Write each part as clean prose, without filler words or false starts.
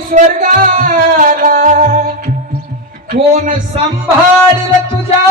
स्वर्गाला कोण सांभाळील तुझ्या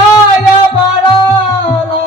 या बाळाला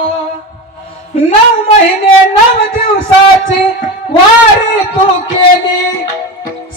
9 महिने 9 दिवसाची वारी तू केली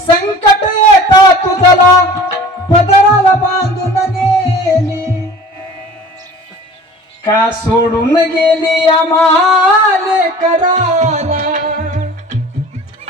संकट येता तुझला पदराला बांधून नेली का सोडून गेली आम्हाले कराला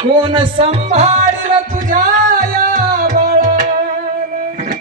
कोण सांभाळील तुझ्या या बाळाला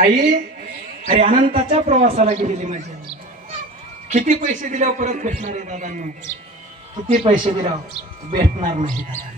आई अरे अनंताच्या प्रवासाला गेलेली माझी आई किती पैसे दिल्यावर परत भेटणार आहे दादांना किती पैसे दिल्यावर भेटणार नाही दादा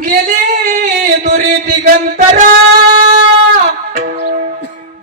गेली दुरी दिगंतरा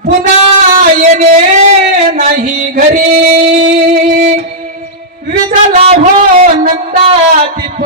पुन्हा येणे नाही घरी विजला हो नंदा दीप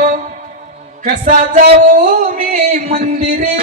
कसा जाऊ मी मंदिरी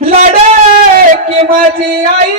लढे की माझी आई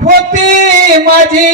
होती माझी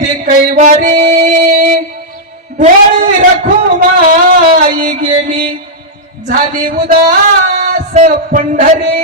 ती कैवारी बोळी रखुमाई गेली झाली उदास पंढरी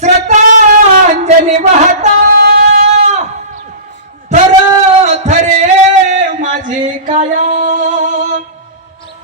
श्रद्धांजली वाहता थर थरे माझी काया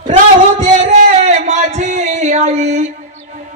राहू दे रे माझी आई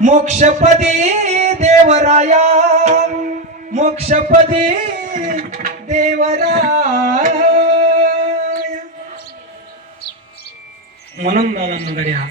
मोक्षपदी देवराया मोक्षपदी देवराया म्हणून दादा गड्या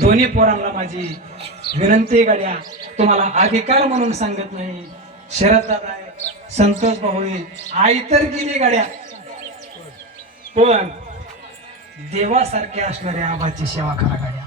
दोन्ही पोरांना माझी विनंती गड्या तुम्हाला अधिकार म्हणून सांगत नाही शरद दादा आहे संतोष भाऊ आहे आई तर गेली गाड्या पण देवासारख्या असणाऱ्या आबाची सेवा करा गाड्या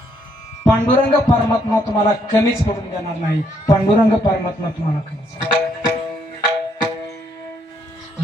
पांडुरंग परमात्मा तुम्हाला कमीच पडून देणार नाही पांडुरंग परमात्मा तुम्हाला कमीच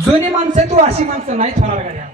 जुनी माणसं तू अशी माणसं नाहीत होणार गाड्या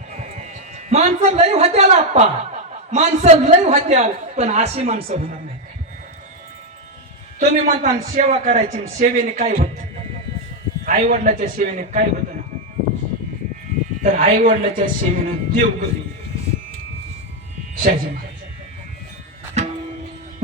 माणसं लय होत्याला आप्पा माणसं लय होत्याल पण अशी माणसं होणार नाही तुम्ही म्हणता सेवा करायची सेवेने काय होत आई वडिलाच्या सेवेने काय होत ना तर आई वडिलाच्या सेवेने देवगती शाजी महाराज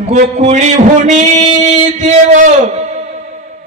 गोकुळी हुनी देव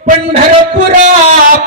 पंढरपुरा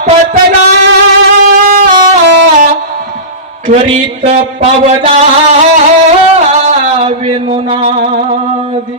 पतला त्वरित पावदा विनोनादी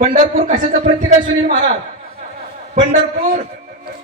पंढरपूर कशाचं प्रतीक आहे सुनील महाराज पंढरपूर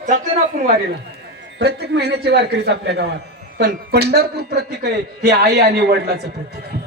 जातो ना आपण वारीला प्रत्येक महिन्याची वार करीत आपल्या गावात पण पंढरपूर प्रतीक आहे हे आई आणि वडिलाचं प्रतीक आहे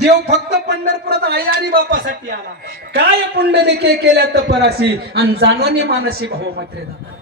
देव फक्त पंढरपुरात आई आणि बापासाठी आला काय पुंडलिके केल्या तपराशी आणि जाणवणी मानसी भाऊ मात्रे दादा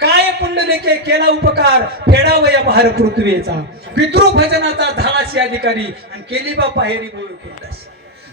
काय पुंडलिके केला उपकार फेडावया भार पृथ्वीचा पितृभजनाचा झालाशी अधिकारी आणि केली बापा हेरी बोलूदास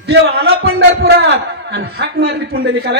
देव आला पंढरपुरात आणि हाक मारली पुंडलिकाला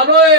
आलोय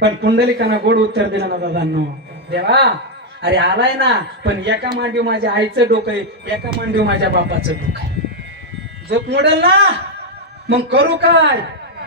पण पुंडलिकांना गोड उत्तर दिला ना दादांनो देवा अरे आलाय ना पण एका मांडीव माझ्या आईचं डोकं आहे एका मांडीव माझ्या बापाचं डोकं आहे झोप मोडल ना मग करू काय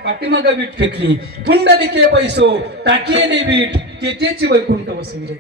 पाठीमाग वीट फेकली पुंडलिके पैसो टाकीली वीट तेची वैकुंठ वसविले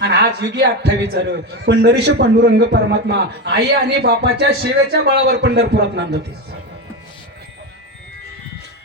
आणि आज युगी 28 झालं पंढरीश पांडुरंग परमात्मा आई आणि बापाच्या सेवेच्या बळावर पंढरपुरात नांदते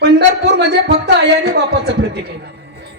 पंढरपूर म्हणजे फक्त आई आणि बापाचं प्रतीक आहे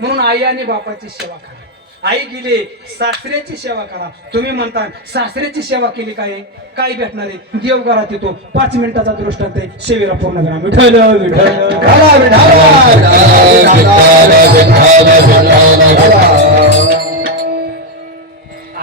म्हणून आई आणि बापाची सेवा करा आई गेली सासऱ्याची सेवा करा तुम्ही म्हणता सासऱ्याची सेवा केली काय भेटणार आहे देवघरात येतो 5 मिनिटाचा दृष्टांत आहे सेवेला पूर्ण करा विठ्ठल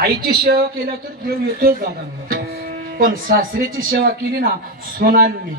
आईची सेवा केल्या तर देव येतोच दादा पण सासऱ्याची सेवा केली ना सोनांनी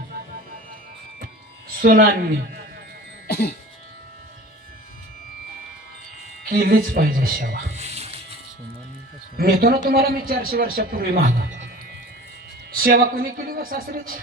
केलीच पाहिजे सेवा मिळतो ना तुम्हाला मी 400 वर्षापूर्वी महागा सेवा कोणी केली व सासऱ्याची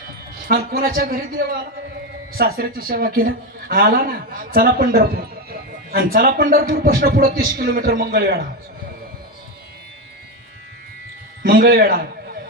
आणि कोणाच्या घरी देव आला सासऱ्याची सेवा केली आला ना चला पंढरपूर आणि चला पंढरपूर पासून पुढे 30 किलोमीटर मंगळवेढा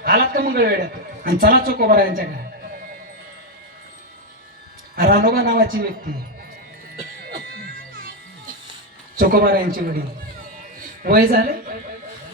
आलात का मंगळवेढ्यात आणि चला चोकोबारा यांच्या घरी रानोबा नावाची व्यक्ती चोकोबारा यांची वडील वय झाले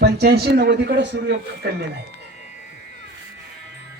85-90 कडे सूर्य कळलेला आहे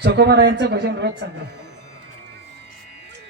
चोकोबारायांचं भजन रोज चालू,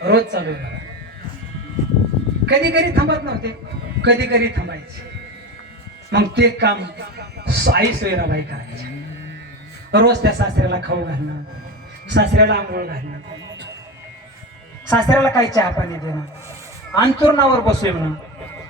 रोज चालू. कधी कधी थांबत नव्हते, कधी कधी थांबायचे. मग ते काम आई सोयराबाई करायच्या. रोज त्या सासऱ्याला खाऊ घालणं, सासऱ्याला आंघोळ घालणं, सासऱ्याला काही चहा पाणी देणं, अंथरुणावर बसवणं,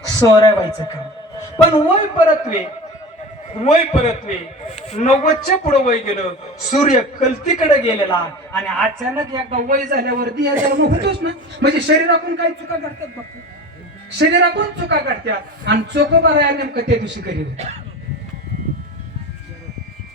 सोयराबाईचं काम. पण वय परतवे, वय परतवे 90च्या पुढं वय गेलं, सूर्य कलतीकडे गेलेला आणि अचानक एकदा वय झाल्यावर दिया जन्म होतोच ना. म्हणजे शरीरातून काही चुका घडतात बघ, शरीरातून चुका घडतात. आणि चोकोबाराया नेमकं त्या दिवशी घरी होता.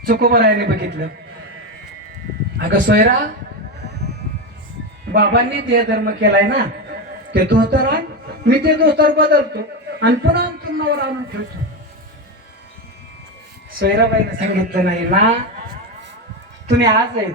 चोकोबारायाने बघितलं, अगं सोयरा, बाबांनी ते धर्म केलाय ना, ते धोतर आण, मी ते धोतर बदलतो आणि पुन्हा अंथरुणावर आणून ठेवतो. सोयराबाईने सांगितलं, नाही ना, तुम्ही आज आहेत,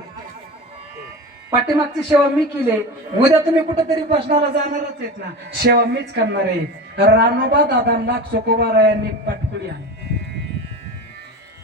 पाठीमागची सेवा मी केली, उद्या तुम्ही कुठेतरी बसणारा जाणारच आहेत ना, सेवा मीच करणार आहे. रानोबा दादांना चोकोबारायांनी पाटकुळी आणली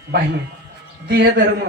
बाहेर. देह धर्म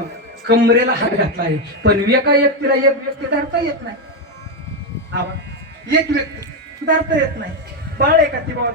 कमरेला हात घातला आहे, पण एका व्यक्तीला एक व्यक्ती धरता येत नाही. एक व्यक्ती धरता येत नाही. बाळ आहे का ती बाबा